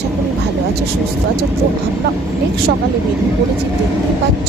আশা করি ভালো আছো, সুস্থ আছো। তো আমরা অনেক সকালে বেরিয়ে পড়েছি, দেখতে পাচ্ছ।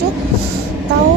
তাও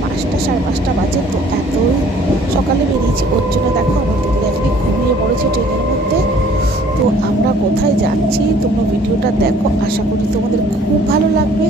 5টা 5:30 বাজে। তো এতই সকালে বেরিয়েছি, ওর জন্য দেখো আমার দিদি আজকে ঘুমিয়ে পড়েছে ট্রেনের মধ্যে। তো আমরা কোথায় যাচ্ছি তোমরা ভিডিওটা দেখো, আশা করি তোমাদের খুব ভালো লাগবে।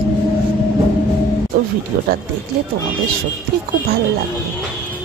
তো ভিডিওটা দেখলে তোমাদের সত্যি খুব ভালো লাগবে,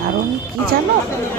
কারণ কি জানো,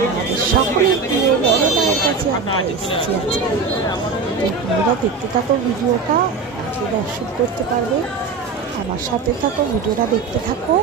আমাদের সকলের প্রিয় বড় মায়ের কাছে আমরা এসেছি আজকে। তোমরা দেখতে থাকো ভিডিওটা, দর্শন করতে পারবে। আমার সাথে থাকো, ভিডিওটা দেখতে থাকো।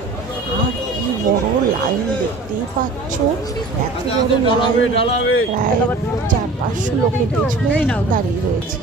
আর কি বড় লাইন দেখতেই পাচ্ছ, এত বড় লাইন, প্রায় 400-500 লোকের পেছনে দাঁড়িয়ে রয়েছে।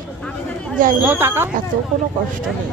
যাই হোক, এত কোনো কষ্ট নেই,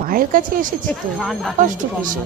মায়ের কাছে এসেছি তো কষ্ট কিসে,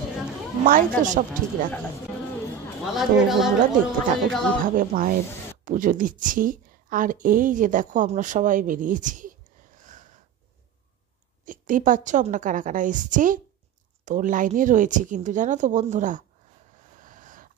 মাই তো সব ঠিক রাখে। তো বন্ধুরা দেখতে থাকো কিভাবে মায়ের পুজো দিচ্ছি। আর এই যে দেখো আমরা সবাই বেরিয়েছি, দেখতেই পাচ্ছ আমরা কারা কারা এসছি। তো লাইনে রয়েছে কিন্তু জানো তো বন্ধুরা,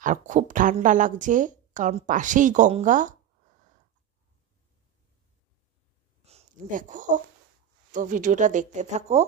আর খুব ঠান্ডা লাগছে কারণ পাশেই গঙ্গা। দেখো, তো ভিডিওটা দেখতে থাকো।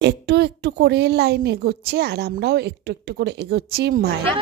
একটু একটু করে লাইন এগোচ্ছে আর আমরাও একটু একটু করে এগোচ্ছি মায়ের।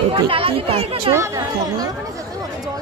তো দেখতেই পাচ্ছ এখানে,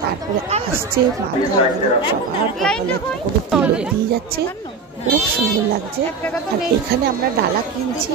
তারপরে আসছে মাথায় সবার কপালে একটা করে তিলক দিয়ে যাচ্ছে, খুব সুন্দর লাগছে। আর এখানে আমরা ডালা কিনছি,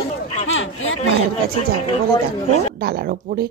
মায়ের কাছে যাবো বলে। দেখো ডালার ওপরে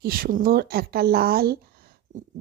কি সুন্দর একটা লাল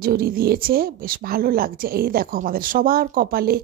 জড়ি দিয়েছে, বেশ ভালো লাগছে। এই দেখো আমাদের সবার কপালে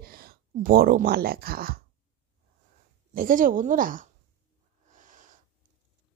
বড় মা লেখা, দেখেছো বন্ধুরা।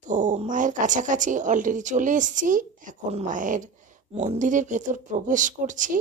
তো মায়ের কাছাকাছি অলরেডি চলে এসেছি, এখন মায়ের মন্দিরের ভেতর প্রবেশ করছি।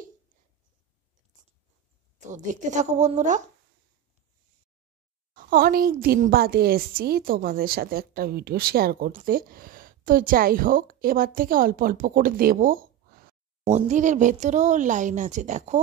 তো দেখতে থাকো বন্ধুরা। অনেক দিন বাদে এসেছি তোমাদের সাথে একটা ভিডিও শেয়ার করতে। তো যাই হোক, এবার থেকে অল্প অল্প করে দেব। মন্দিরের ভেতরেও লাইন আছে, দেখো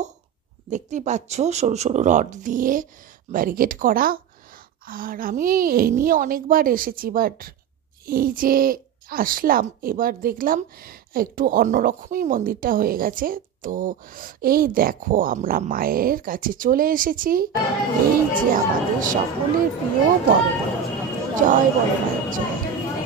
দেখতেই পাচ্ছ, সরু সরু রড দিয়ে ব্যারিকেড করা। আর আমি এই নিয়ে অনেকবার এসেছি, বাট এই যে আসলাম এবার দেখলাম একটু অন্যরকমই মন্দিরটা হয়ে গেছে। তো এই দেখো আমরা মায়ের কাছে চলে এসেছি। এই যে আমাদের সকলের প্রিয় বড় মা, জয় বড় মায়ের জয়।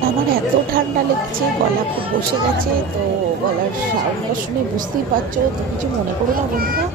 আমার এত ঠান্ডা লেগেছে, গলা খুব বসে গেছে, তো গলার সাউন্ডটা শুনে বুঝতেই পারছো। তো কিছু মনে করো না বন্ধুরা,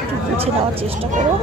একটু বুঝে নেওয়ার চেষ্টা করো।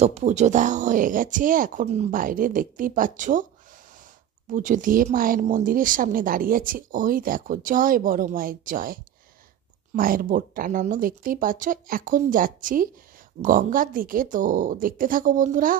তো পুজো দেওয়া হয়ে গেছে, এখন বাইরে দেখতেই পাচ্ছ পুজো দিয়ে মায়ের মন্দিরের সামনে দাঁড়িয়ে আছি। ওই দেখো, জয় বড় মায়ের জয়, মায়ের বোর্ড টানানো দেখতেই পাচ্ছ। এখন যাচ্ছি গঙ্গার দিকে, তো দেখতে থাকো বন্ধুরা।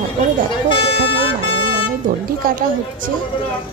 তারপরে দেখো এখানে মায়ের নামে দণ্ডি কাটা হচ্ছে।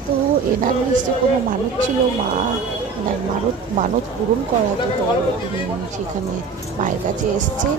তো এনার নিশ্চয় কোনো মানত ছিল, মা এনার মানত পূরণ করাবে। তো সেখানে মায়ের কাছে এসছেন,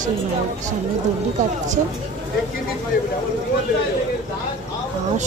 সেই মায়ের সামনে দণ্ডি কাটছেন।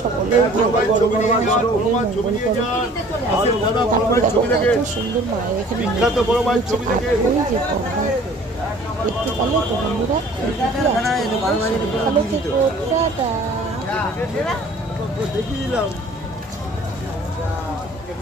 সকলের ভালো বড় বড় সকলের মঙ্গল করো। তারপরে দেখো কত সুন্দর মায়ের এখানে আর ওই যে গঙ্গা দেখতে পারলে তো বন্ধুরা। ভালো থেকো, টাটা।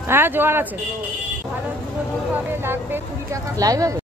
হ্যাঁ জোয়ার আছে, লাইভ হবে।